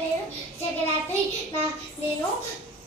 పేరు జగన్నాథి.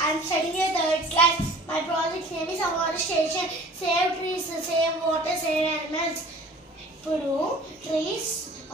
I'm studying in 3rd class. My project name is afforestation. Save trees, save water, save animals. ఇప్పుడు trees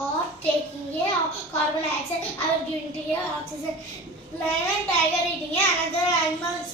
are taking a carbon dioxide, are giving to a oxygen. Lion and tiger eating another animals.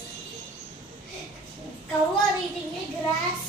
Cow are eating a grass.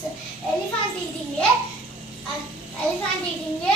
Elephant eating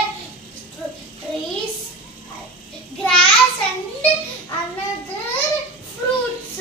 a trees, grass and another fruits.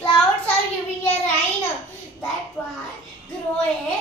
Clouds are giving a rain. That one grow a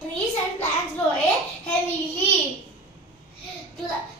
trees and plants grow a heavily.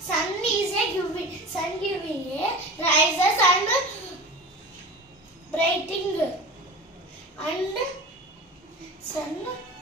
Sun giving a rises and brightening, and sun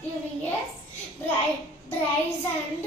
giving a rise and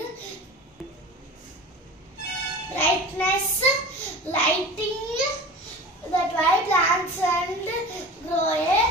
brightness, lighting. That why plants and grow a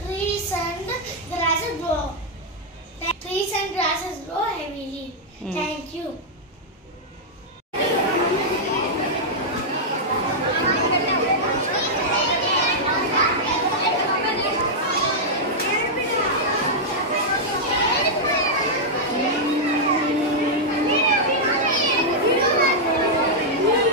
trees and grasses grow. Trees and grasses grow heavily. Thank you.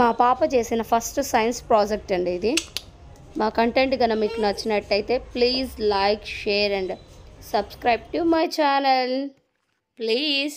మా పాప చేసిన first science project అండి ఇది. మా content కనుక మీకు నచ్చినట్టయితే please like, share and subscribe to my channel please.